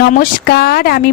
নমস্কার, আমি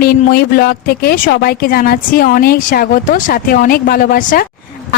মৃন্ময়ী ব্লগ থেকে সবাইকে জানাচ্ছি অনেক স্বাগত, সাথে অনেক ভালোবাসা।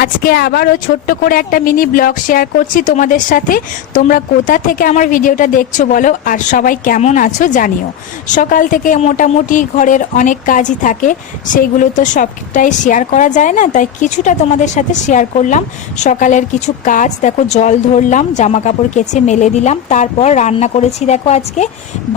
আজকে আবারও ছোট্ট করে একটা মিনি ব্লগ শেয়ার করছি তোমাদের সাথে। তোমরা কোথা থেকে আমার ভিডিওটা দেখছো বলো, আর সবাই কেমন আছো জানিও। সকাল থেকে মোটামুটি ঘরের অনেক কাজই থাকে, সেইগুলো তো সবটাই শেয়ার করা যায় না, তাই কিছুটা তোমাদের সাথে শেয়ার করলাম। সকালের কিছু কাজ দেখো, জল ধরলাম, জামা কাপড় কেচে মেলে দিলাম, তারপর রান্না করেছি দেখো আজকে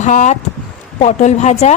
ভাত, পটল ভাজা,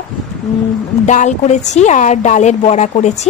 ডাল করেছি আর ডালের বড়া করেছি,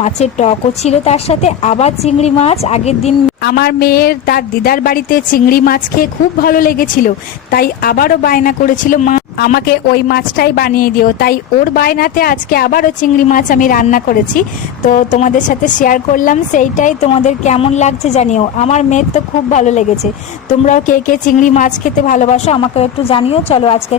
মাছের টকও ছিল তার সাথে, আবার চিংড়ি মাছ। আগের দিন আমার মেয়ের তার দিদার বাড়িতে চিংড়ি মাছ খেয়ে খুব ভালো লেগেছিল, তাই আবারও বায়না করেছিল মা আমাকে ওই মাছটাই বানিয়ে দিও, তাই ওর বায়নাতে আজকে আবারও চিংড়ি মাছ আমি রান্না করেছি। তো তোমাদের সাথে শেয়ার করলাম, সেইটাই তোমাদের কেমন লাগছে জানিও। আমার মেয়ের তো খুব ভালো লেগেছে। তোমরাও কে কে চিংড়ি মাছ খেতে ভালোবাসো আমাকে একটু জানিও। চলো আজকে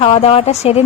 খাওয়া দাওয়াটা সেরে